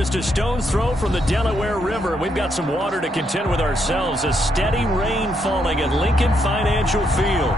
just a stone's throw from the Delaware River. We've got some water to contend with ourselves. A steady rain falling at Lincoln Financial Field.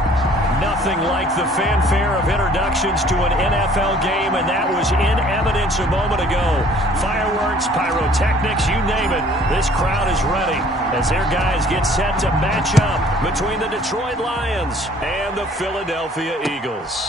Nothing like the fanfare of introductions to an NFL game, and that was in evidence a moment ago. Fireworks, pyrotechnics, you name it. This crowd is ready as their guys get set to match up between the Detroit Lions and the Philadelphia Eagles.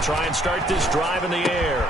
Try and start this drive in the air.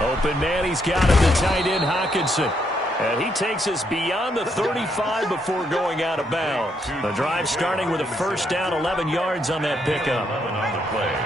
Open man, he's got him, the tight end Hockenson. And he takes us beyond the 35 before going out of bounds. The drive starting with a first down, 11 yards on that pickup. 11 on the play.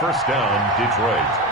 First down, Detroit.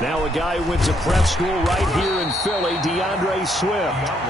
Now a guy who went to prep school right here in Philly, DeAndre Swift.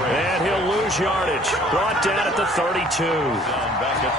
And he'll lose yardage. Brought down at the 32.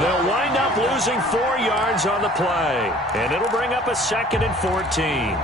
They'll wind up losing 4 yards on the play. And it'll bring up a 2nd and 14.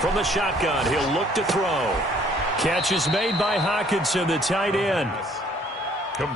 From the shotgun, he'll look to throw. Catch is made by Hockenson, the tight end.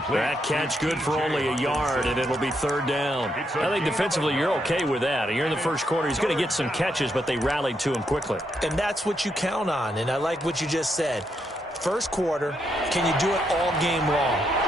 That catch good for only a yard, and it'll be 3rd down. I think defensively you're okay with that. You're in the first quarter. He's going to get some catches, but they rallied to him quickly. And that's what you count on, and I like what you just said. First quarter, can you do it all game long?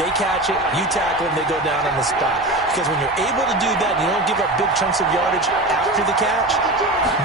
They catch it, you tackle them, they go down on the spot. Because when you're able to do that and you don't give up big chunks of yardage after the catch,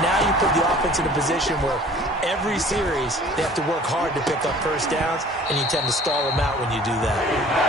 now you put the offense in a position where every series they have to work hard to pick up first downs, and you tend to stall them out when you do that.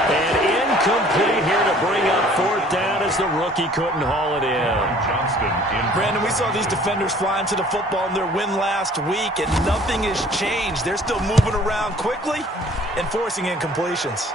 And incomplete here to bring up 4th down as the rookie couldn't haul it in. Brandon, we saw these defenders flying to the football in their win last week, and nothing has changed. They're still moving around quickly and forcing incompletions.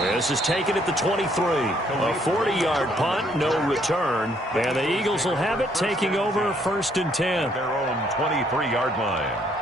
This is taken at the 23. A 40-yard punt, no return. And the Eagles will have it, taking over 1st and 10. Their own 23-yard line.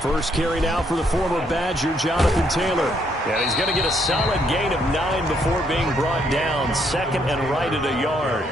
First carry now for the former Badger, Jonathan Taylor. And he's going to get a solid gain of 9 before being brought down. 2nd and right at a yard.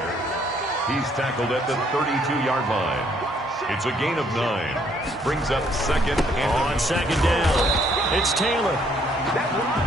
He's tackled at the 32-yard line. It's a gain of 9. Brings up 2nd and on 2nd down. It's Taylor.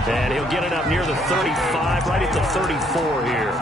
And he'll get it up near the 35, right at the 34 here.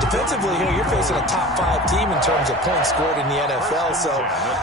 Defensively here, you're facing a top 5 team in terms of points scored in the NFL. So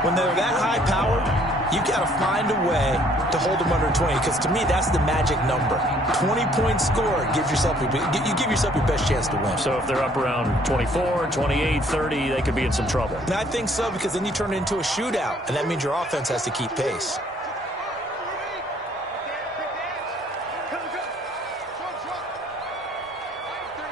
when they're that high powered, you got to find a way to hold them under 20, because to me, that's the magic number. 20 points scored, you give yourself your best chance to win. So if they're up around 24, 28, 30, they could be in some trouble. And I think so, because then you turn it into a shootout, and that means your offense has to keep pace.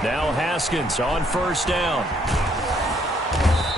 Now Haskins on 1st down.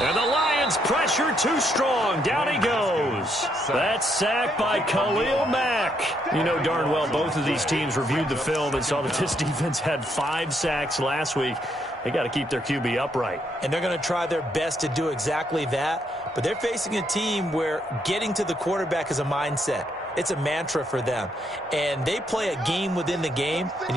And the Lions pressure too strong. Down he goes. That's sacked by Khalil Mack. You know darn well both of these teams reviewed the film and saw that this defense had 5 sacks last week. They got to keep their QB upright. And they're going to try their best to do exactly that. But they're facing a team where getting to the quarterback is a mindset. It's a mantra for them. And they play a game within the game. And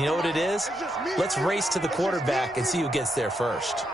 you know what it is? Let's race to the quarterback and see who gets there first.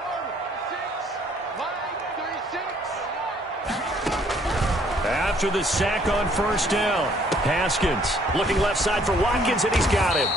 After the sack on 1st down, Haskins looking left side for Watkins, and he's got him.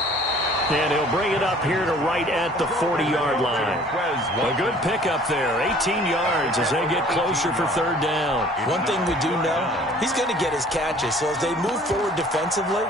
And he'll bring it up here to right at the 40-yard line. A good pickup there, 18 yards as they get closer for third down. One thing we do know, he's going to get his catches. So as they move forward defensively,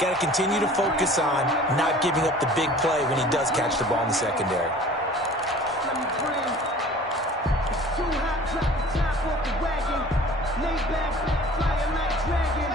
got to continue to focus on not giving up the big play when he does catch the ball in the secondary.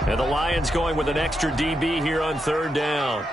And the Lions going with an extra DB here on third down.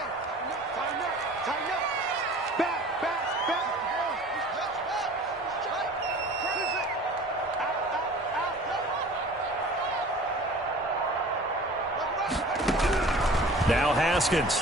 Now Haskins.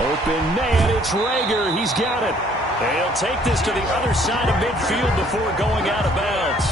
Open man, it's Rager. He's got it. And he'll take this to the other side of midfield before going out of bounds.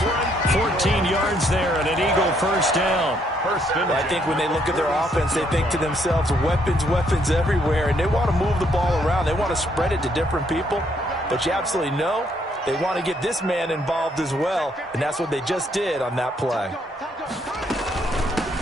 14 yards there and an Eagle first down. Well, I think when they look at their offense, they think to themselves, weapons, weapons everywhere, and they want to move the ball around. They want to spread it to different people. But you absolutely know they want to get this man involved as well, and that's what they just did on that play.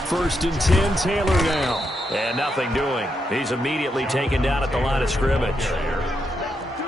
1st and 10, Taylor now. And nothing doing. He's immediately taken down at the line of scrimmage.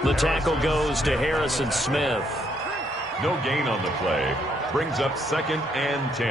The tackle goes to Harrison Smith. No gain on the play. Brings up 2nd and 10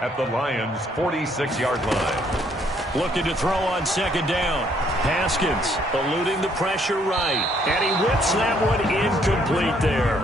at the Lions' 46-yard line. Looking to throw on 2nd down. Haskins eluding the pressure right. And he whips that one incomplete there.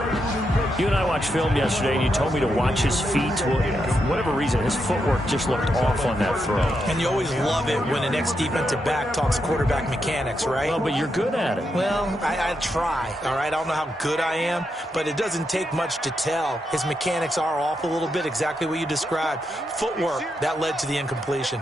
You and I watched film yesterday, and you told me to watch his feet. Well, for whatever reason, his footwork just looked off on that throw. And you always love it when an ex-defensive back talks quarterback mechanics, right? Well, but you're good at it. Well, I try, all right? I don't know how good I am, but it doesn't take much to tell. His mechanics are off a little bit, exactly what you described. Footwork, that led to the incompletion.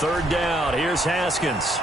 3rd down. Here's Haskins.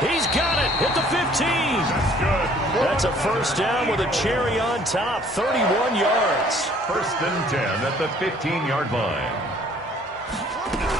He's got it at the 15. That's good. That's a first down with a cherry on top. 31 yards. 1st and 10 at the 15-yard line.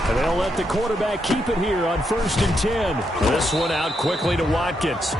And they'll let the quarterback keep it here on 1st and 10. This one out quickly to Watkins.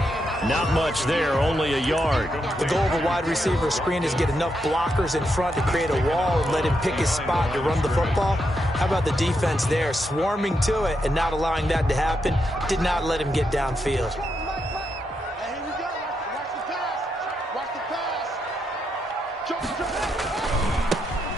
Not much there, only a yard. The goal of a wide receiver screen is get enough blockers in front to create a wall and let him pick his spot to run the football. How about the defense there, swarming to it and not allowing that to happen? Did not let him get downfield.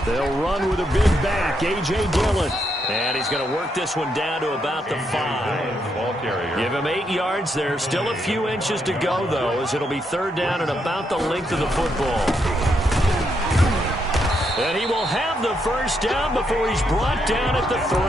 They'll run with a big back, A.J. Dillon. And he's going to work this one down to about the 5. Ball carrier. Give him 8 yards there. Still a few inches to go, though, as it'll be 3rd down and about the length of the football. And he will have the first down before he's brought down at the 3.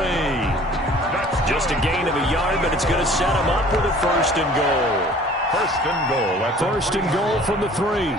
Just a gain of a yard, but it's going to set him up with a 1st and goal. 1st and goal. At 1st and goal from the 3.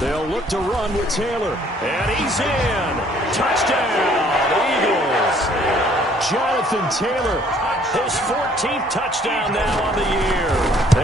They'll look to run with Taylor. And he's in. Touchdown, Eagles. Jonathan Taylor, his 14th touchdown now on the year.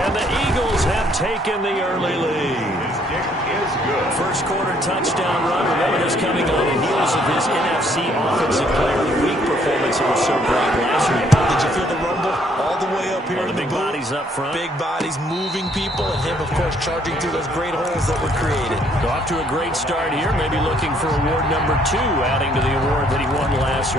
And the Eagles have taken the early lead. His kick is good. First quarter touchdown run. Remember, this coming on the heels of his NFC Offensive Player of the Week performance. It was so great last week. Did you feel the rumble all the way up here? The big bodies up front. Big bodies moving people, and him, of course, charging through those great holes that were created. Off to a great start here, maybe looking for award number 2, adding to the award that he won last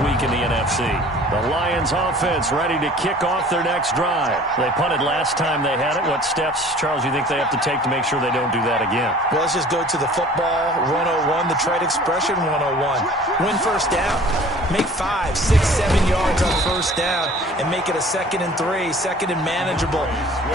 week in the NFC. The Lions offense ready to kick off their next drive. They punted last time they had it. What steps, Charles, you think they have to take to make sure they don't do that again? Well, let's just go to the football 101, the trade expression 101. Win first down. Make 5, 6, 7 yards on first down and make it a 2nd and 3, 2nd and manageable.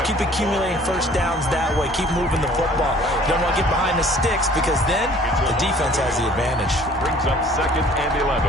Keep accumulating first downs that way. Keep moving the football. You don't want to get behind the sticks because then the defense has the advantage. Brings up 2nd and 11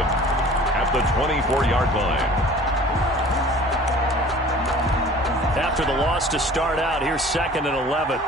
at the 24-yard line. After the loss to start out, here's 2nd and 11.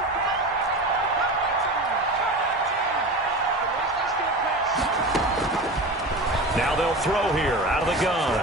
Now they'll throw here out of the gun.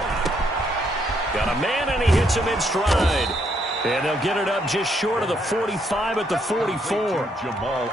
Got a man, and he hits him in stride. And they'll get it up just short of the 45 at the 44.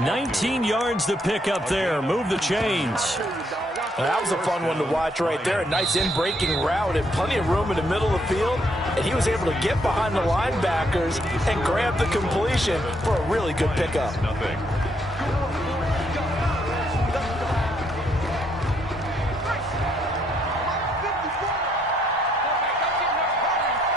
19 yards to pick up there. Move the chains. Well, that was a fun one to watch right there. A nice in-breaking route and plenty of room in the middle of the field. And he was able to get behind the linebackers and grab the completion for a really good pickup. Nothing.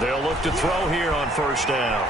They'll look to throw here on first down.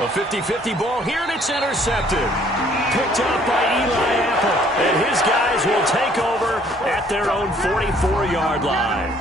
A 50-50 ball here, and it's intercepted. Picked up by Eli Apple, and his guys will take over at their own 44-yard line.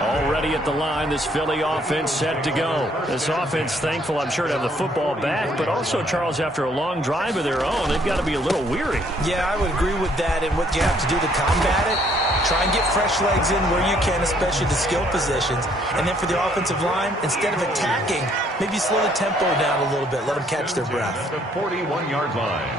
Already at the line, this Philly offense set to go. This offense thankful, I'm sure, to have the football back, but also, Charles, after a long drive of their own, they've got to be a little weary. Yeah, I would agree with that, and what you have to do to combat it, try and get fresh legs in where you can, especially the skill positions. And then for the offensive line, instead of attacking, maybe slow the tempo down a little bit. Let them catch their breath. The 41-yard line.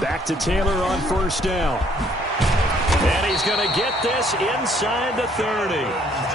Back to Taylor on first down. And he's going to get this inside the 30.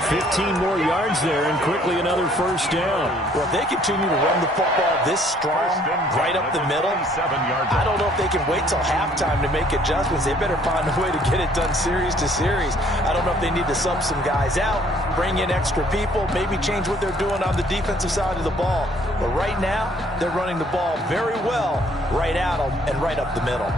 15 more yards there, and quickly another first down. Well, if they continue to run the football this strong, right up the middle, I don't know if they can wait till halftime to make adjustments. They better find a way to get it done series to series. I don't know if they need to sub some guys out, bring in extra people, maybe change what they're doing on the defensive side of the ball. But right now, they're running the ball very well right at them and right up the middle.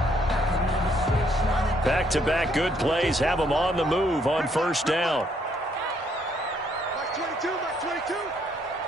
Back-to-back good plays have them on the move on first down. Watch 22, watch 22.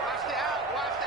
Watch the out, watch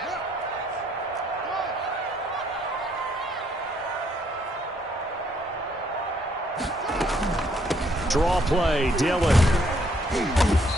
that. Draw play, Dillon.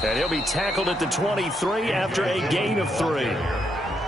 And he'll be tackled at the 23 after a gain of 3.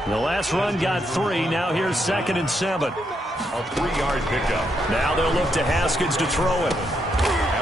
The last run got 3. Now here's 2nd and 7. A 3-yard pickup. Now they'll look to Haskins to throw it.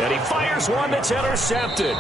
And he fires one that's intercepted.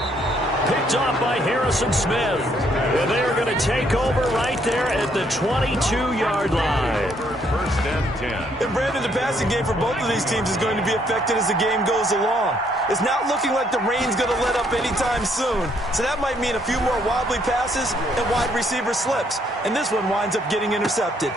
Picked off by Harrison Smith. And they're going to take over right there at the 22-yard line. First and 10. And Brandon, the passing game for both of these teams is going to be affected as the game goes along. It's not looking like the rain's going to let up anytime soon. So that might mean a few more wobbly passes and wide receiver slips. And this one winds up getting intercepted.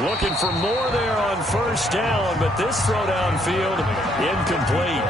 Looking for more there on first down, but this throw downfield incomplete.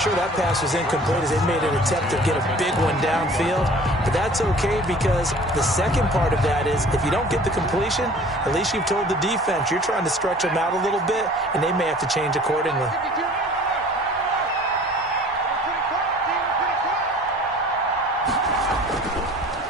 Sure, that pass was incomplete as they made an attempt to get a big one downfield. But that's okay because the second part of that is if you don't get the completion, at least you've told the defense you're trying to stretch them out a little bit, and they may have to change accordingly.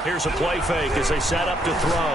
Here's a play fake as they set up to throw.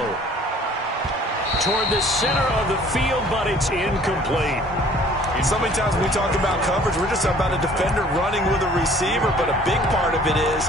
Toward the center of the field, but it's incomplete. So many times when we talk about coverage, we're just talking about a defender running with a receiver, but a big part of it is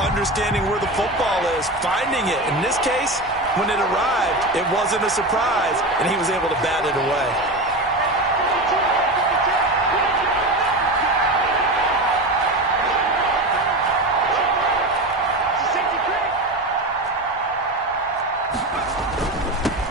understanding where the football is, finding it. In this case, when it arrived, it wasn't a surprise, and he was able to bat it away.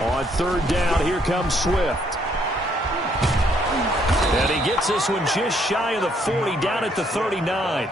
On third down, here comes Swift. And he gets this one just shy of the 40, down at the 39.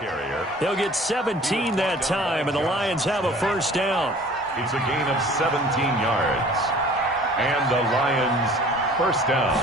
They'll get 17 that time, and the Lions have a first down. It's a gain of 17 yards. And the Lions first down.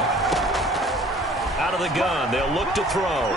Out of the gun, they'll look to throw.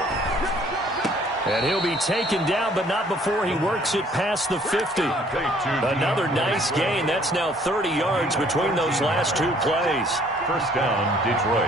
And he'll be taken down, but not before he works it past the 50. Another nice gain. That's now 30 yards between those last two plays. First down, Detroit.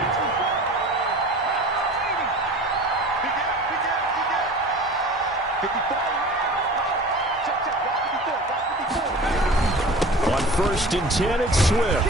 On first and 10, it's Swift.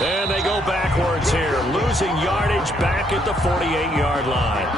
And they go backwards here, losing yardage back at the 48-yard line.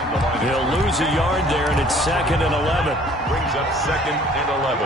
They'll lose a yard there, and it's 2nd and 11. Brings up 2nd and 11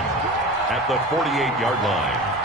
at the 48-yard line.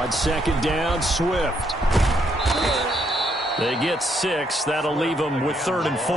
On second down, Swift. They get 6. That'll leave them with 3rd and 4.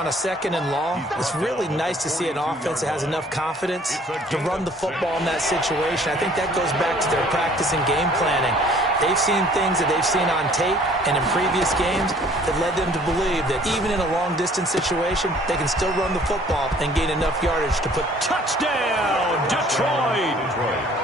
On a 2nd and long, it's really nice to see an offense that has enough confidence to run the football in that situation. I think that goes back to their practice and game planning. They've seen things that they've seen on tape and in previous games that led them to believe that even in a long-distance situation, they can still run the football and gain enough yardage to put touchdown, Detroit.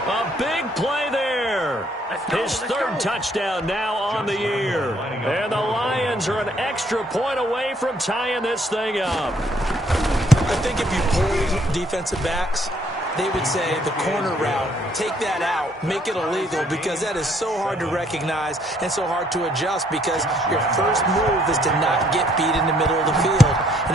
A big play there. His 3rd touchdown now on the year. And the Lions are an extra point away from tying this thing up. I think if you pull defensive backs, they would say the corner route, take that out, make it illegal, because that is so hard to recognize and so hard to adjust, because your first move is to not get beat in the middle of the field. And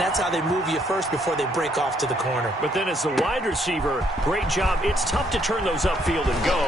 that's how they move you first before they break off to the corner. But then as the wide receiver, great job. It's tough to turn those upfield and go,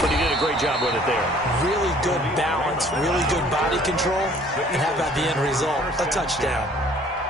but he did a great job with it there. Really good balance, really good body control, and how about the end result? A touchdown.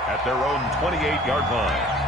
At their own 28-yard line.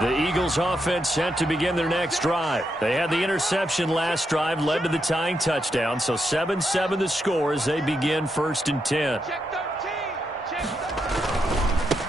The Eagles offense set to begin their next drive. They had the interception last drive, led to the tying touchdown, so 7-7 the score as they begin 1st and 10.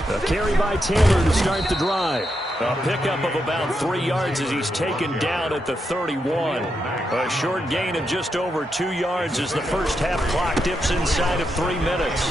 A carry by Taylor to start the drive. A pickup of about 3 yards as he's taken down at the 31. A short gain of just over 2 yards as the first half clock dips inside of 3 minutes.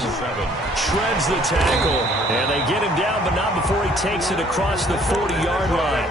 Shreds the tackle, and they get him down, but not before he takes it across the 40-yard line.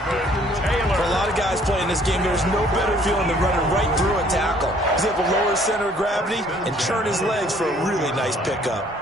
For a lot of guys playing this game, there's no better feeling than running right through a tackle. He's able to lower his center of gravity and turn his legs for a really nice pickup.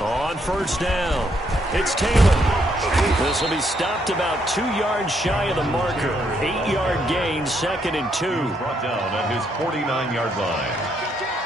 On first down, it's Taylor. This will be stopped about 2 yards shy of the marker. 8-yard gain, 2nd and 2. Brought down at his 49-yard line.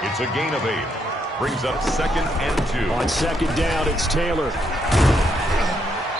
It's a gain of 8. Brings up 2nd and 2. On 2nd down, it's Taylor.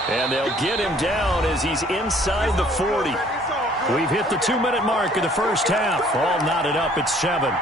And they'll get him down as he's inside the 40. We've hit the 2-minute mark of the first half. All knotted up at 7.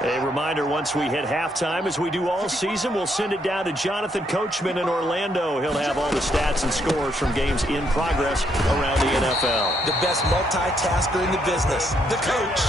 A reminder, once we hit halftime, as we do all season, we'll send it down to Jonathan Coachman in Orlando. He'll have all the stats and scores from games in progress around the NFL. The best multitasker in the business, the coach.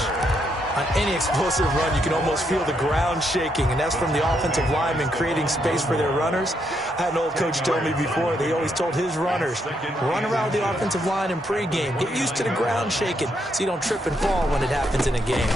On any explosive run, you can almost feel the ground shaking, and that's from the offensive linemen creating space for their runners. I had an old coach tell me before, they always told his runners, run around the offensive line in pregame. Get used to the ground shaking so you don't trip and fall when it happens in a game.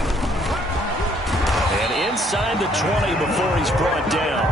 And inside the 20 before he's brought down.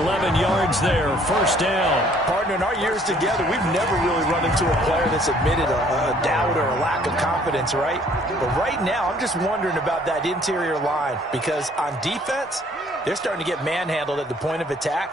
11 yards there, first down. Partner, in our years together, we've never really run into a player that's admitted a doubt or a lack of confidence, right? But right now, I'm just wondering about that interior line, because on defense, they're starting to get manhandled at the point of attack.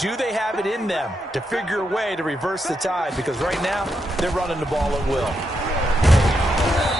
Do they have it in them to figure a way to reverse the tide? Because right now, they're running the ball at will.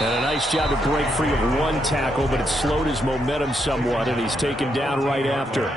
And a nice job to break free of one tackle, but it slowed his momentum somewhat, and he's taken down right after.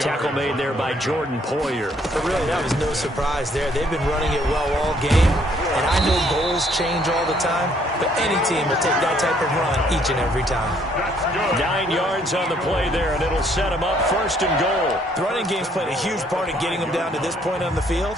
Tackle made there by Jordan Poyer. But really, that was no surprise there. They've been running it well all game, and I know goals change all the time, but any team will take that type of run each and every time. 9 yards on the play there, and it'll set him up first and goal. The running game's played a huge part in getting them down to this point on the field.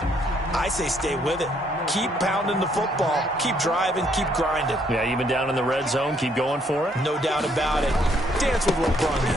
I say stay with it. Keep pounding the football. Keep driving. Keep grinding. Yeah, even down in the red zone, keep going for it. No doubt about it. Dance with what brung you.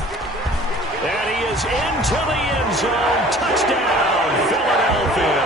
And he is into the end zone. Touchdown, Philadelphia.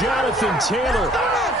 Jonathan Taylor,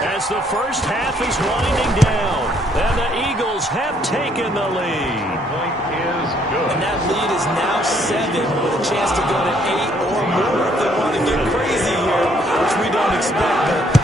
as the first half is winding down, and the Eagles have taken the lead. Point is good. And that lead is now 7 with a chance to go to 8 or more if they want to get crazy here, which we don't expect.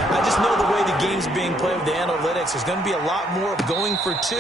But I just know the way the game's being played with the analytics, there's going to be a lot more of going for 2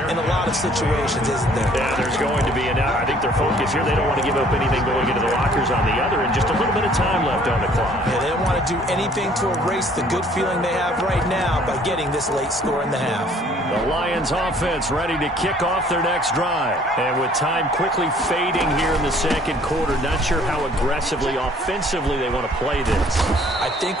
in a lot of situations, isn't there? Yeah, there's going to be. And I think their focus here, they don't want to give up anything going into the lockers on the other, and just a little bit of time left on the clock. Yeah, they don't want to do anything to erase the good feeling they have right now by getting this late score in the half. The Lions offense ready to kick off their next drive. And with time quickly fading here in the second quarter, not sure how aggressively, offensively they want to play this. I think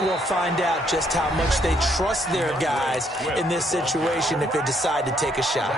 we'll find out just how much they trust their guys in this situation if they decide to take a shot.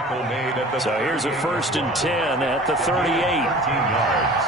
So here's a 1st and 10 at the 38. 13 yards.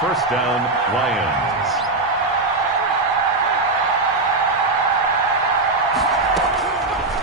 First down, Lions.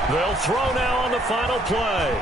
They'll throw now on the final play.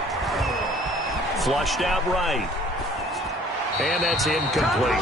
Flushed out right. And that's incomplete.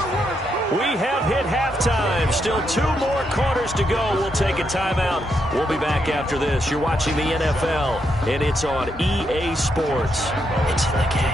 We have hit halftime. Still 2 more quarters to go. We'll take a timeout. We'll be back after this. You're watching the NFL, and it's on EA Sports. It's in the game.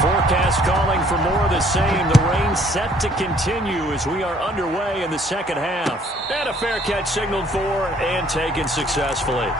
Forecast calling for more of the same. The rain set to continue as we are underway in the second half. And a fair catch signaled for and taken successfully.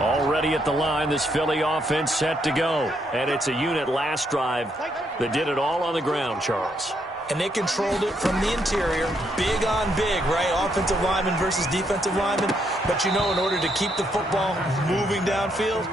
Already at the line, this Philly offense set to go. And it's a unit last drive that did it all on the ground, Charles. And they controlled it from the interior, big on big, right? Offensive lineman versus defensive lineman. But, you know, in order to keep the football moving downfield,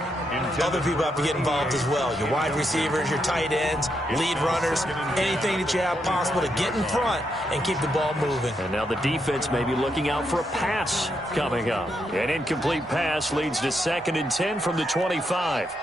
other people have to get involved as well. Your wide receivers, your tight ends, lead runners, anything that you have possible to get in front and keep the ball moving. And now the defense may be looking out for a pass coming up. An incomplete pass leads to 2nd and 10 from the 25.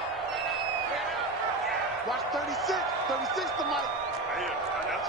Watch 36. 36 to Mike.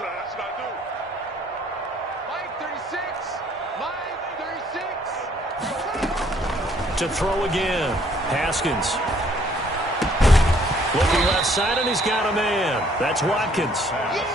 That's what I do. Mike 36. Mike 36. To throw again. Haskins. Looking left side, and he's got a man. That's Watkins.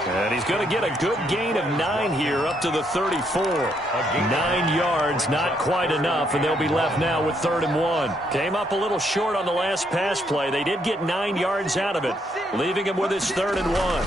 And he's going to get a good gain of 9 here up to the 34. 9 yards, not quite enough, and they'll be left now with 3rd and 1. Came up a little short on the last pass play. They did get 9 yards out of it, leaving him with his 3rd and 1.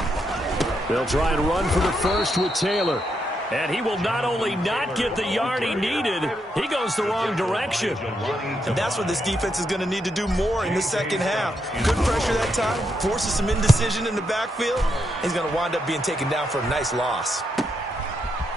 They'll try and run for the first with Taylor. And he will not only not get the yard he needed, he goes the wrong direction. And that's what this defense is going to need to do more in the second half. Good pressure that time, forces some indecision in the backfield. He's going to wind up being taken down for a nice loss.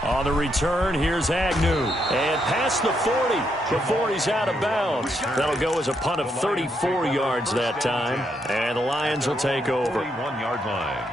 On the return, here's Agnew. And past the 40 before he's out of bounds. That'll go as a punt of 34 yards that time. And the Lions will take over. 41-yard line.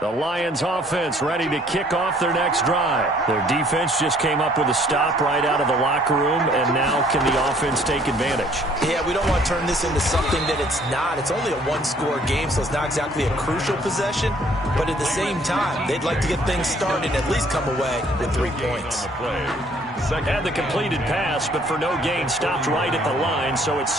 The Lions offense ready to kick off their next drive. Their defense just came up with a stop right out of the locker room, and now can the offense take advantage? Yeah, we don't want to turn this into something that it's not. It's only a one-score game, so it's not exactly a crucial possession. But at the same time, they'd like to get things started and at least come away with 3 points. Had the completed pass, but for no gain, stopped right at the line, so it's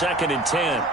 2nd and 10.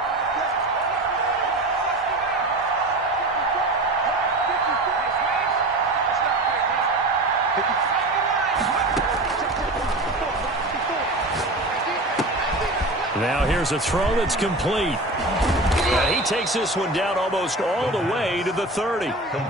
Now here's a throw that's complete. And he takes this one down almost all the way to the 30.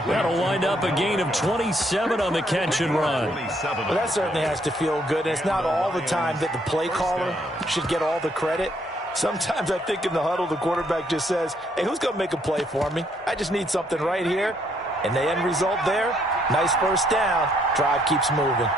That'll wind up a gain of 27 on the catch and run. Well, that certainly has to feel good. And it's not all the time that the play caller should get all the credit. Sometimes I think in the huddle, the quarterback just says, hey, who's going to make a play for me? I just need something right here. And the end result there, nice first down. Drive keeps moving.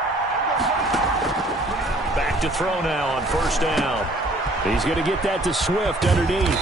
Back to throw now on first down. He's going to get that to Swift underneath.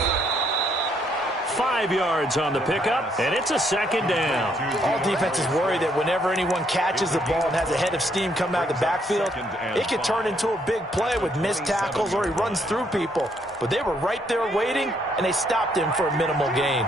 5 yards on the pickup, and it's a 2nd down. All defenses worry that whenever anyone catches the ball and has a head of steam come out of the backfield, it could turn into a big play with missed tackles or he runs through people. But they were right there waiting, and they stopped him for a minimal gain.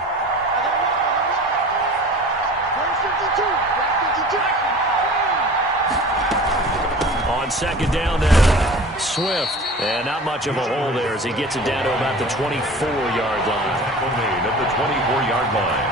On 2nd down now. Swift, and not much of a hole there as he gets it down to about the 24-yard line. Made at the 24-yard line.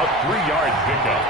A 3-yard pickup,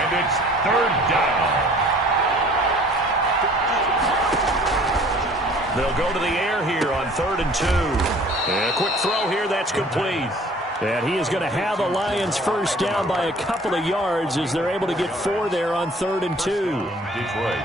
and it's 3rd down. They'll go to the air here on 3rd and 2. And a quick throw here, that's complete. And he is going to have the Lions first down by a couple of yards as they're able to get 4 there on 3rd and 2. Detroit.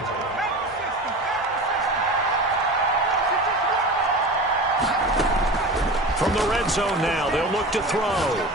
From the red zone now, they'll look to throw.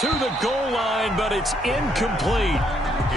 To the goal line, but it's incomplete.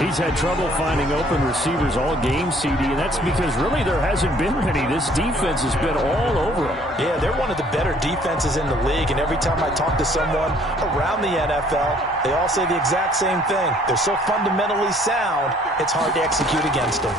He's had trouble finding open receivers all game, CD, and that's because really there hasn't been many. This defense has been all over them. Yeah, they're one of the better defenses in the league, and every time I talk to someone around the NFL, they all say the exact same thing. They're so fundamentally sound, it's hard to execute against them.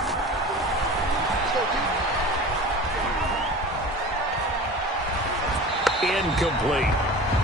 Incomplete.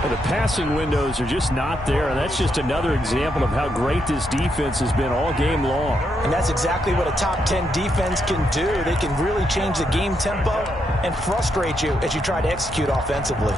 And the passing windows are just not there, and that's just another example of how great this defense has been all game long. And that's exactly what a top 10 defense can do. They can really change the game tempo and frustrate you as you try to execute offensively.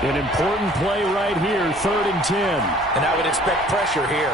An important play right here, 3rd and 10. And I would expect pressure here.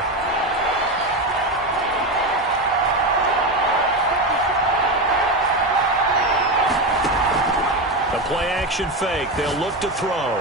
The play-action fake. They'll look to throw.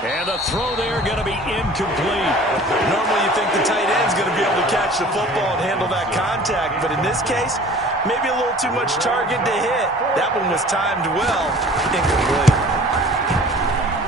And the throw there going to be incomplete. Normally you think the tight end's going to be able to catch the football and handle that contact, but in this case, maybe a little too much target to hit. That one was timed well. Incomplete.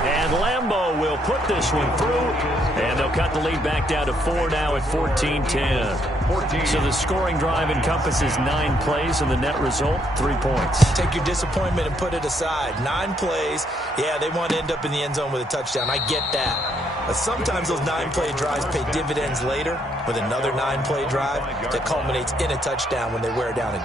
And Lambeau will put this one through, and they'll cut the lead back down to 4 now at 14-10. So the scoring drive encompasses 9 plays, and the net result, 3 points. Take your disappointment and put it aside. 9 plays, yeah, they want to end up in the end zone with a touchdown. I get that. But sometimes those 9-play drives pay dividends later with another 9-play drive that culminates in a touchdown when they wear down a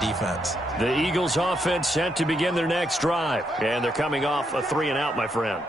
defense. The Eagles offense set to begin their next drive, and they're coming off a 3-and-out, my friend.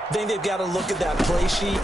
I think they've got to look at that play sheet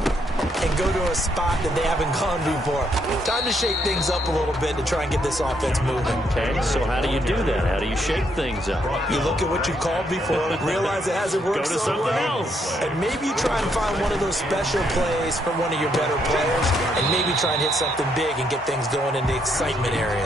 and go to a spot that they haven't gone before. Time to shake things up a little bit to try and get this offense moving. Okay, so how do you do that? How do you shake things up? You look at what you called before, realize it hasn't worked Go to so something well, else. and maybe you try and find one of those special plays from one of your better players, and maybe try and hit something big and get things going in the excitement area.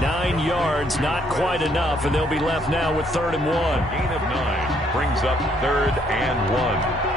9 yards, not quite enough, and they'll be left now with 3rd and 1. Gain of 9 brings up 3rd and 1.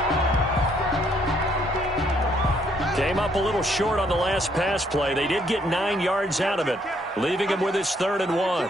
Came up a little short on the last pass play. They did get 9 yards out of it, leaving him with his 3rd and 1.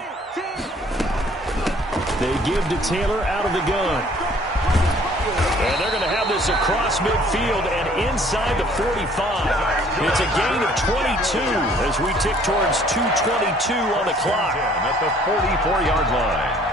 They give to Taylor out of the gun. And they're going to have this across midfield and inside the 45. It's a gain of 22 as we tick towards 2:22 on the clock. At the 44-yard line.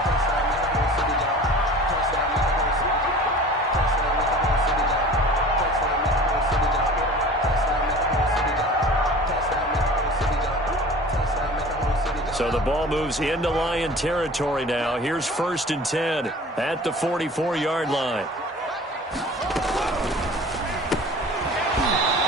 So the ball moves into Lion territory now. Here's 1st and 10 at the 44-yard line.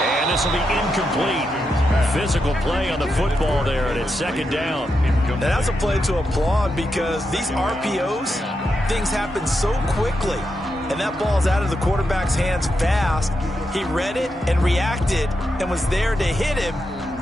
And this will be incomplete. Physical play on the football there, and it's 2nd down. Now that's a play to applaud because these RPOs, things happen so quickly. And that ball's out of the quarterback's hands fast. He read it and reacted and was there to hit him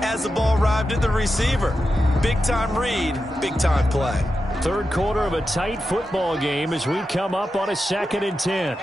as the ball arrived at the receiver. Big-time read, big-time play. 3rd quarter of a tight football game as we come up on a 2nd and 10.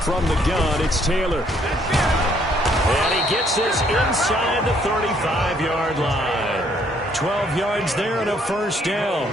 From the gun, it's Taylor. And he gets this inside the 35-yard line. 12 yards there and a 1st down.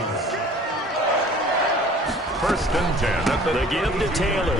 1st and 10 at the give to Taylor.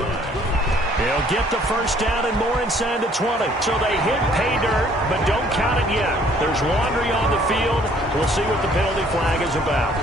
He'll get the 1st down and more inside the 20. So they hit pay dirt, but don't count it yet. There's laundry on the field. We'll see what the penalty flag is about.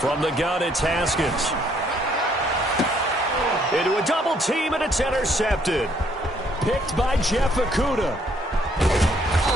From the gun, it's Haskins. Into a double team, and it's intercepted. Picked by Jeff Okudah.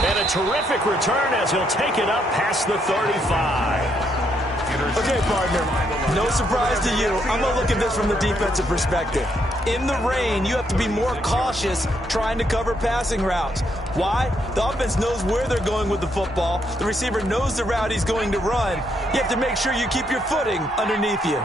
And a terrific return as he'll take it up past the 35. Okay, partner, no surprise to you. I'm going to look at this from the defensive perspective. In the rain, you have to be more cautious trying to cover passing routes. Why? The offense knows where they're going with the football. The receiver knows the route he's going to run. You have to make sure you keep your footing underneath you.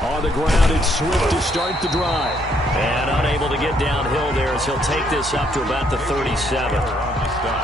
On the ground, it's Swift to start the drive. And unable to get downhill there as he'll take this up to about the 37.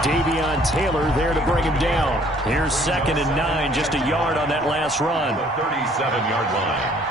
Davion Taylor there to bring him down. Here's 2nd and 9, just a yard on that last run. The 37-yard line.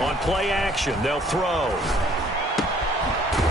On play action, they'll throw.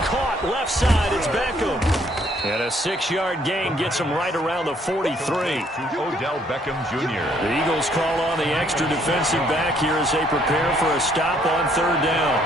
Caught left side, it's Beckham. And a 6-yard gain gets him right around the 43. To Odell Beckham Jr. The Eagles call on the extra defensive back here as they prepare for a stop on third down.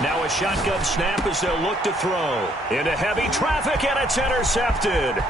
Now a shotgun snap as they'll look to throw. Into heavy traffic, and it's intercepted.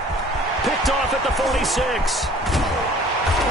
Picked off at the 46.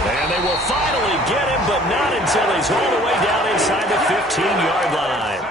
And they will finally get him, but not until he's all the way down inside the 15-yard line.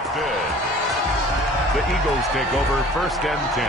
The Eagles take over 1st and 10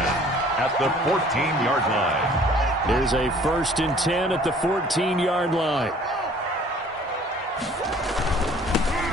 at the 14-yard line. There's a 1st and 10 at the 14-yard line.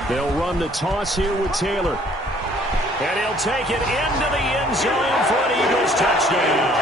They'll run the toss here with Taylor. And he'll take it into the end zone for an Eagles touchdown.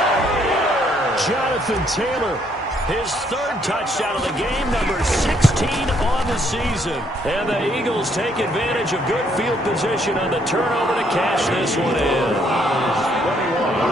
Jonathan Taylor, his 3rd touchdown of the game, number 16 on the season. And the Eagles take advantage of good field position on the turnover to cash this one in.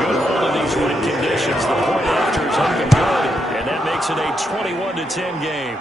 Good hold of these wet conditions. The point after is looking good, and that makes it a 21-10 game.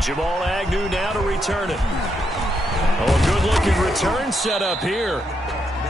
Jamal Agnew now to return it. Oh, a good-looking return set up here.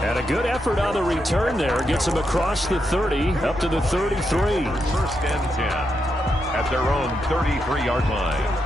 And a good effort on the return there. Gets him across the 30, up to the 33. 1st and 10 at their own 33-yard line.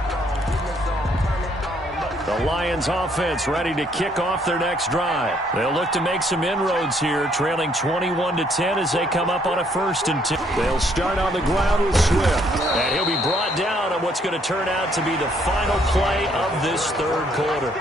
The Lions offense ready to kick off their next drive. They'll look to make some inroads here, trailing 21-10 as they come up on a 1st and 10. They'll start on the ground with Swift. And he'll be brought down on what's going to turn out to be the final play of this 3rd quarter.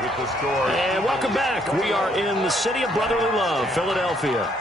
And welcome back. We are in the city of brotherly love, Philadelphia.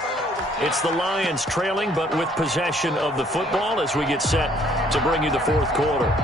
It's the Lions trailing, but with possession of the football as we get set to bring you the 4th quarter.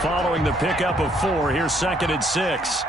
Following the pickup of 4, here's 2nd and 6.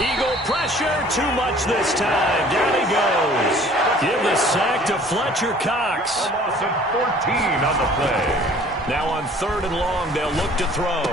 Eagle pressure, too much this time. Down he goes. Give the sack to Fletcher Cox. A loss of 14 on the play. Now on 3rd and long, they'll look to throw.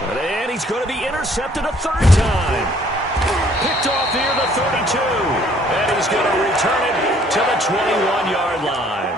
And he's going to be intercepted a 3rd time. Picked off near the 32. And he's going to return it to the 21-yard line.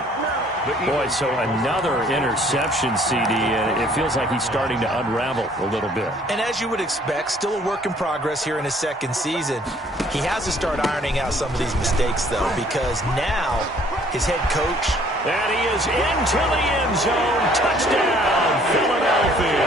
Boy, so another interception, CD, and it feels like he's starting to unravel a little bit. And as you would expect, still a work in progress here in his 2nd season. He has to start ironing out some of these mistakes, though, because now his head coach... And he is into the end zone. Touchdown, Philadelphia.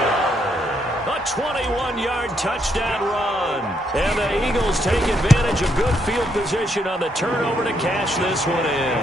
A 21-yard touchdown run. And the Eagles take advantage of good field position on the turnover to cash this one in.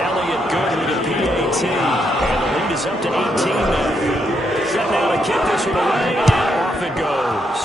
Elliott good with a PAT. And the lead is up to 18 now. Set now to kick this one away, and off it goes.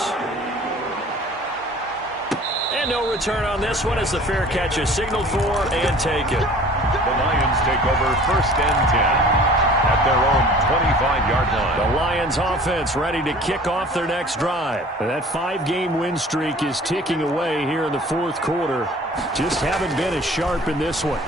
And no return on this one as the fair catch is signaled for and taken. The Lions take over 1st and 10 at their own 25-yard line. The Lions offense ready to kick off their next drive. And that 5-game win streak is ticking away here in the 4th quarter. Just haven't been as sharp in this one.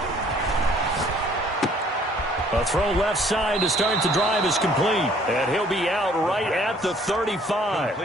A throw left side to start the drive is complete. And he'll be out right at the 35.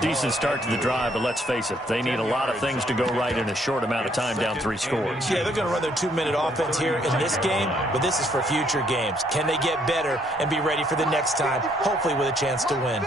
Decent start to the drive, but let's face it, they need a lot of things to go right in a short amount of time down 3 scores. Yeah, they're going to run their 2-minute offense here in this game, but this is for future games. Can they get better and be ready for the next time, hopefully with a chance to win?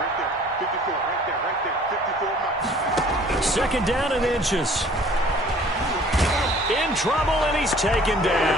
Right there, 54, 2nd down and inches. In trouble, and he's taken down.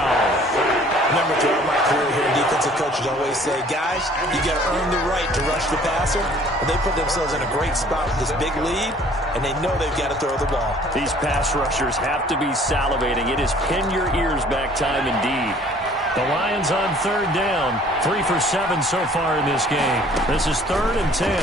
Remember, throughout my career here, defensive coaches always say, guys, you got to earn the right to rush the passer. But they put themselves in a great spot with this big lead, and they know they've got to throw the ball. These pass rushers have to be salivating. It is pin your ears back time indeed. The Lions on 3rd down. 3 for 7 so far in this game. This is 3rd and 10.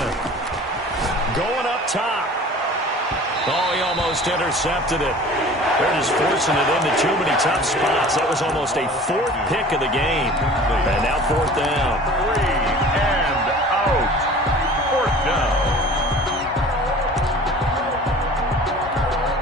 Going up top. Oh, he almost intercepted it. They're just forcing it into too many tough spots. That was almost a 4th pick of the game. And now 4th down. 3 and out. 4th down.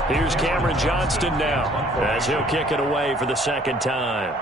Here's Cameron Johnston now as he'll kick it away for the second time.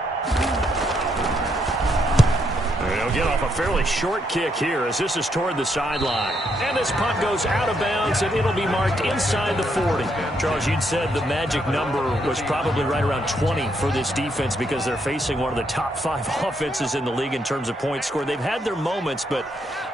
And he'll get off a fairly short kick here as this is toward the sideline. And this punt goes out of bounds, and it'll be marked inside the 40. Charles, you'd said the magic number was probably right around 20 for this defense because they're facing one of the top 5 offenses in the league in terms of points scored. They've had their moments, but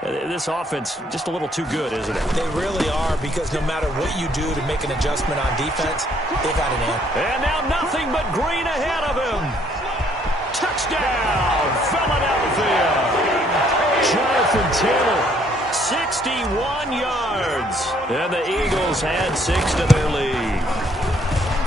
this offense just a little too good, isn't it? They really are, because no matter what you do to make an adjustment on defense, they got an end. And now nothing but green ahead of him. Touchdown, Philadelphia. Jonathan Taylor, 61 yards. And the Eagles had 6 to their lead.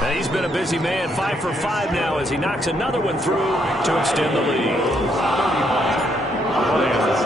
And he's been a busy man, 5 for 5 now as he knocks another one through to extend the lead.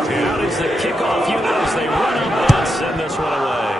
Out is the kickoff unit as they run up and send this one away.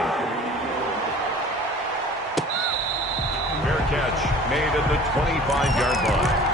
Fair catch made at the 25-yard line.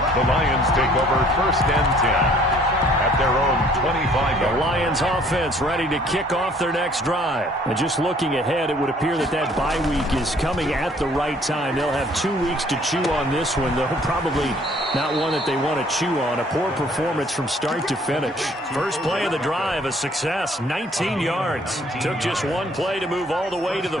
The Lions take over first and 10 at their own 25-yard. The Lions offense ready to kick off their next drive. And just looking ahead, it would appear that bye week is coming at the right time. They'll have 2 weeks to chew on this one, though probably not one that they want to chew on. A poor performance from start to finish. First play of the drive, a success, 19 yards. Took just one play to move all the way to the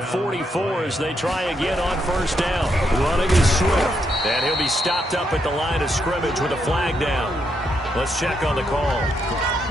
44 as they try again on first down. Running is Swift, and he'll be stopped up at the line of scrimmage with a flag down. Let's check on the call.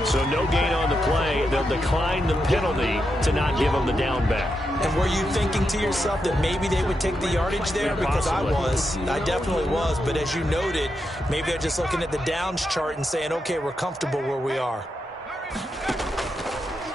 So no gain on the play. They'll decline the penalty to not give them the down back. And were you thinking to yourself that maybe they would take the yardage there? Because I was. I definitely was. But as you noted, maybe they're just looking at the downs chart and saying, okay, we're comfortable where we are.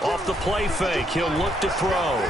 Off the play fake, he'll look to throw.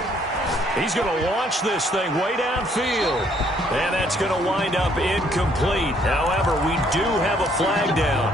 He's going to launch this thing way downfield. And that's going to wind up incomplete. However, we do have a flag down.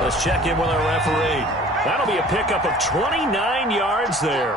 Let's check in with our referee. That'll be a pickup of 29 yards there.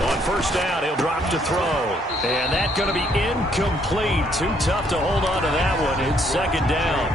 On first down, he'll drop to throw. And that's going to be incomplete. Too tough to hold on to that one. It's second down.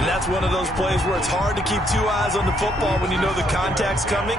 And that's one of those plays where it's hard to keep 2 eyes on the football when you know the contact's coming,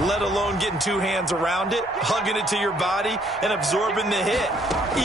let alone getting 2 hands around it, hugging it to your body, and absorbing the hit.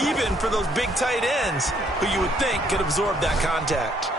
Even for those big tight ends who you would think could absorb that contact.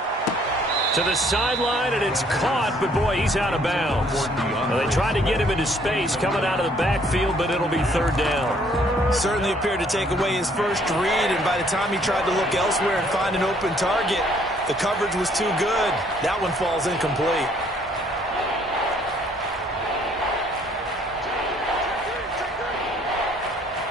To the sideline, and it's caught, but boy, he's out of bounds. Well, they tried to get him into space coming out of the backfield, but it'll be third down. Certainly appeared to take away his first read, and by the time he tried to look elsewhere and find an open target, the coverage was too good. That one falls incomplete.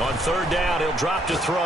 On third down, he'll drop to throw.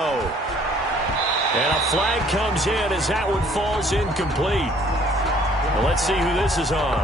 And a flag comes in as that one falls incomplete. Well, let's see who this is on.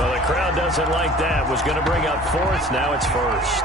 Well, the crowd doesn't like that. Was going to bring up fourth. Now it's first.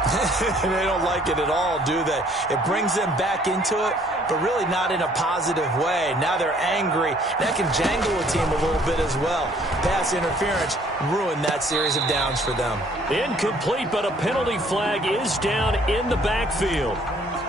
They don't like it at all, do they? It brings them back into it, but really not in a positive way. Now they're angry. That can jangle a team a little bit as well. Pass interference ruined that series of downs for them. Incomplete, but a penalty flag is down in the backfield.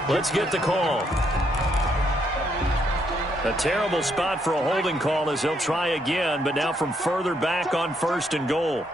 Let's get the call. A terrible spot for a holding call as they'll try again, but now from further back on first and goal.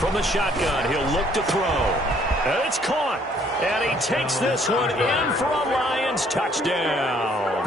From the shotgun, he'll look to throw. And it's caught. And he takes this one in for a Lions touchdown.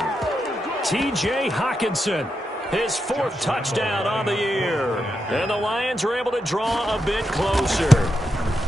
T.J. Hockenson, his 4th touchdown on the year. And the Lions are able to draw a bit closer.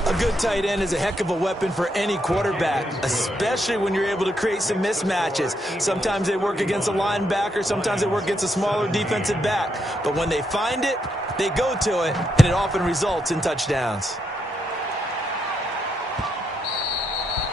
A good tight end is a heck of a weapon for any quarterback, especially when you're able to create some mismatches. Sometimes they work against a linebacker, sometimes they work against a smaller defensive back. But when they find it, they go to it, and it often results in touchdowns.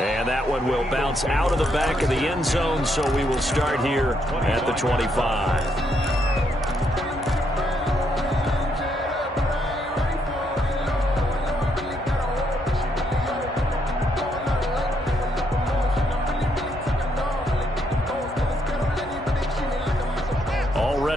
And that one will bounce out of the back of the end zone, so we will start here at the 25.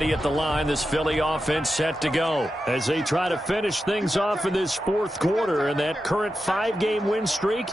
At the line, this Philly offense set to go as they try to finish things off in this 4th quarter, and that current 5-game win streak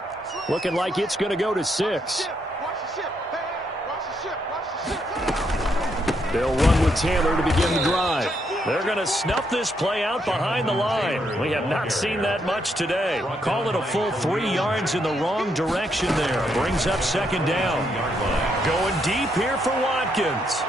looking like it's going to go to 6. They'll run with Taylor to begin the drive. They're going to snuff this play out behind the line. We have not seen that much today. Call it a full 3 yards in the wrong direction there. Brings up second down. Going deep here for Watkins.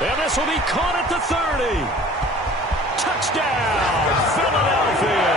And this will be caught at the 30. Touchdown, Philadelphia.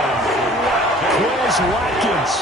Quez Watkins,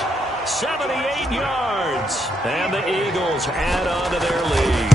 78 yards. And the Eagles add on to their lead.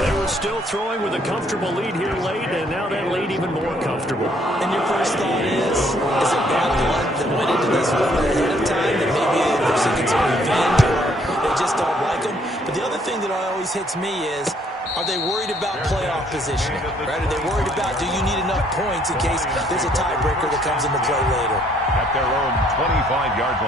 They were still throwing with a comfortable lead here late, and now that lead even more comfortable. And your first thought is it bad blood that went into this one ahead of time, that maybe they're seeking some revenge or they just don't like them? But the other thing that always hits me is, are they worried about playoff positioning? Right? Are they worried about, do you need enough points in case there's a tiebreaker that comes into play later? At their own 25-yard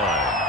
line.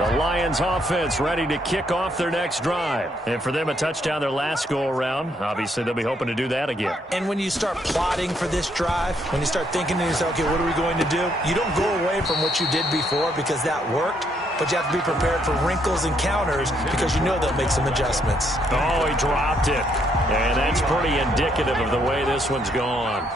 The Lions offense ready to kick off their next drive. And for them, a touchdown their last go-around. Obviously, they'll be hoping to do that again. And when you start plotting for this drive, when you start thinking to yourself, okay, what are we going to do? You don't go away from what you did before because that worked, but you have to be prepared for wrinkles and counters because you know they'll make some adjustments. Oh, he dropped it. And that's pretty indicative of the way this one's gone.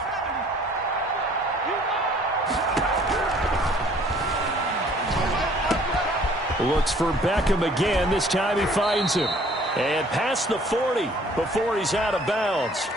Looks for Beckham again. This time he finds him. And past the 40 before he's out of bounds.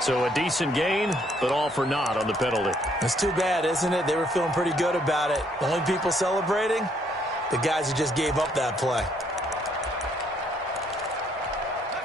So a decent gain, but all for naught on the penalty. It's too bad, isn't it? They were feeling pretty good about it. The only people celebrating, the guys who just gave up that play.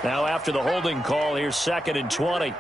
Now after the holding call, here's 2nd and 20.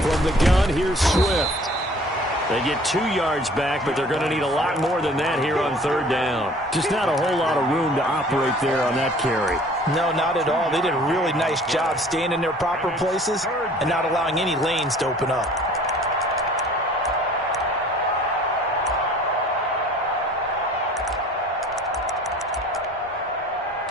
From the gun, here's Swift. They get 2 yards back, but they're going to need a lot more than that here on 3rd down. Just not a whole lot of room to operate there on that carry. No, not at all. They did a really nice job staying in their proper places and not allowing any lanes to open up.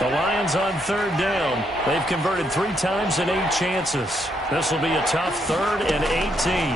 The Lions on 3rd down. They've converted 3 times in 8 chances. This will be a tough 3rd and 18.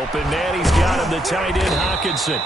Open man, he's got him, the tight end Hockenson.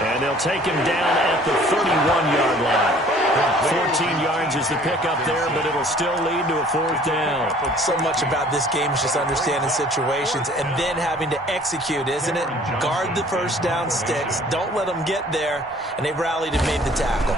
And they'll take him down at the 31-yard line. 14 yards is the pickup there, but it'll still lead to a 4th down. So much about this game is just understanding situations and then having to execute, isn't it? Guard the first down sticks. Don't let them get there. And they've rallied and made the tackle.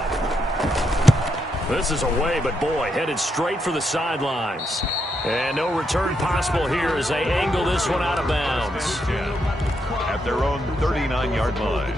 This is away, but boy, headed straight for the sidelines. And no return possible here as they angle this one out of bounds. At their own 39-yard line.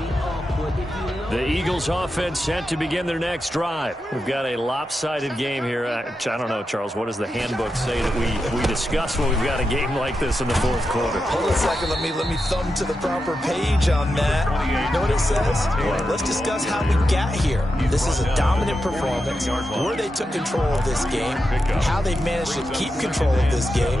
The Eagles offense set to begin their next drive. We've got a lopsided game here. I don't know, Charles, what does the handbook say that we discuss when we've got a game like this in the 4th quarter? Hold on a second. Let me thumb to the proper page on that. You know what it says? Let's discuss how we got here. This is a dominant performance, where they took control of this game, how they managed to keep control of this game,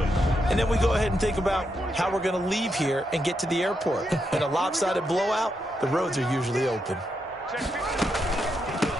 and then we go ahead and think about how we're going to leave here and get to the airport. In a lopsided blowout, the roads are usually open.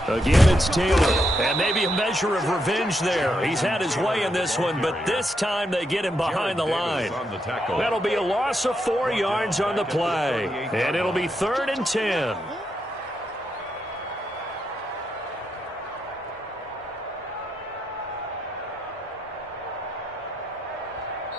Again, it's Taylor. And maybe a measure of revenge there. He's had his way in this one, but this time they get him behind the line. That'll be a loss of 4 yards on the play. And it'll be 3rd and 10.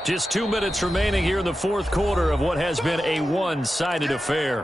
Just 2 minutes remaining here in the 4th quarter of what has been a one-sided affair.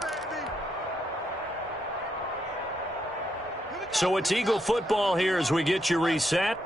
So it's Eagle football here as we get you reset.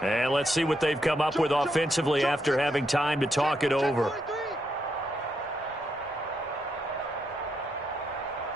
And let's see what they've come up with offensively after having time to talk it over.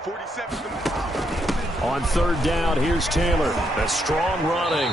47. On 3rd down, here's Taylor. A strong running.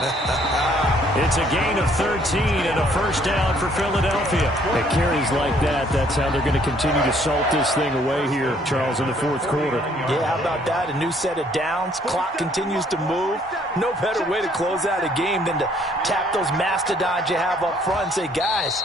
It's a gain of 13 and a 1st down for Philadelphia. At carries like that, that's how they're going to continue to salt this thing away here, Charles, in the 4th quarter. Yeah, how about that? A new set of downs. Clock continues to move. No better way to close out a game than to tap those mastodons you have up front and say, guys,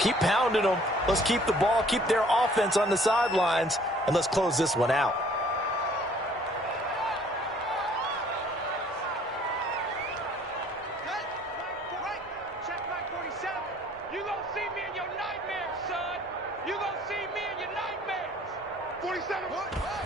keep pounding them. Let's keep the ball, keep their offense on the sidelines, and let's close this one out.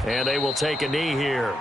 And they will take a knee here.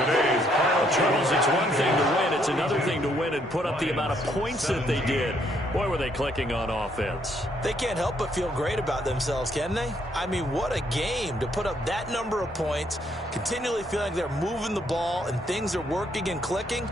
Today's final Charles, it's one thing to win. It's another thing to win and put up the amount of points that they did. Boy, were they clicking on offense. They can't help but feel great about themselves, can they? I mean, what a game to put up that number of points, continually feeling like they're moving the ball and things are working and clicking.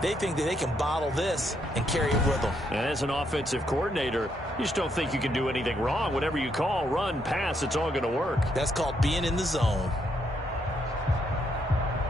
They think that they can bottle this and carry it with them. And as an offensive coordinator, you just don't think you can do anything wrong. Whatever you call, run, pass, it's all going to work. That's called being in the zone.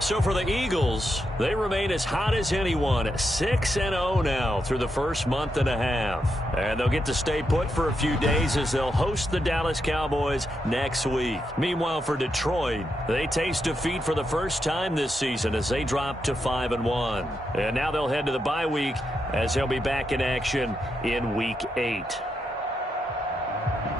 So for the Eagles, they remain as hot as anyone, 6-0 now through the first month and a half. And they'll get to stay put for a few days as they'll host the Dallas Cowboys next week. Meanwhile, for Detroit, they taste defeat for the first time this season as they drop to 5-1. And now they'll head to the bye week as they'll be back in action in Week 8.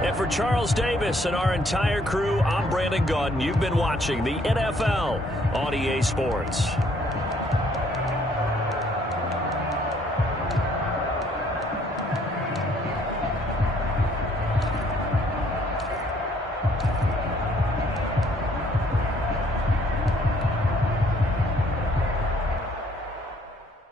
And for Charles Davis and our entire crew, I'm Brandon Gaudin. You've been watching the NFL on EA Sports.